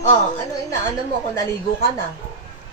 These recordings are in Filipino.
Oh, ano inaano mo kung naligo ka na?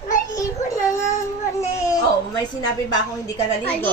Naligo na nga ako na eh. Oh, may sinabi ba akong hindi ka naligo?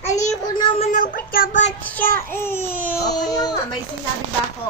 Aligo naman ako sa batya eh. Oh, kaya nga, may sinabi ba ako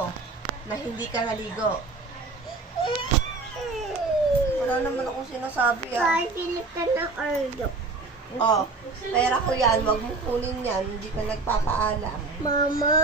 na hindi ka naligo? Wala naman akong sinasabi ah. Kahit pilit ka ng Oreo. Oh, pera ko yan, wag mo kunin yan, hindi ka nagpapaalam. Mama,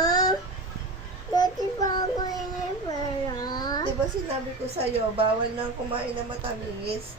dati pa ako yung pera. Diba sinabi ko sa'yo, bawal na kumain ng matamis?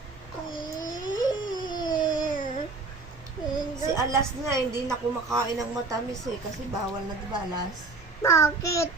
Si Alas nga, hindi na kumakain ng matamis eh, kasi bawal na, diba Alas? Bakit?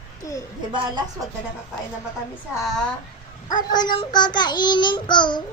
Diba Alas, wag ka na kakain ng matamis ha? Ano lang kakainin ko?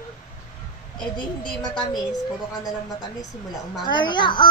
Eh di hindi matamis, puro ka na lang matamis, simula umaga Oreo matamis. o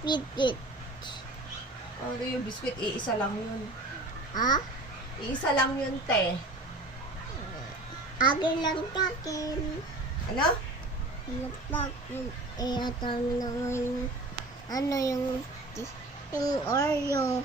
Fitbit? Oh, yung biscuit, iisa lang yun. Ha? Iisa lang yun, te. Akin lang kakin. Ano? Bakit? Eh, ito naman ano yung Oreo.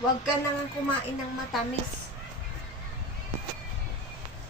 Wag ka na nga kumain ng matamis.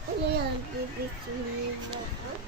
Ano yan? Bibig mo ba?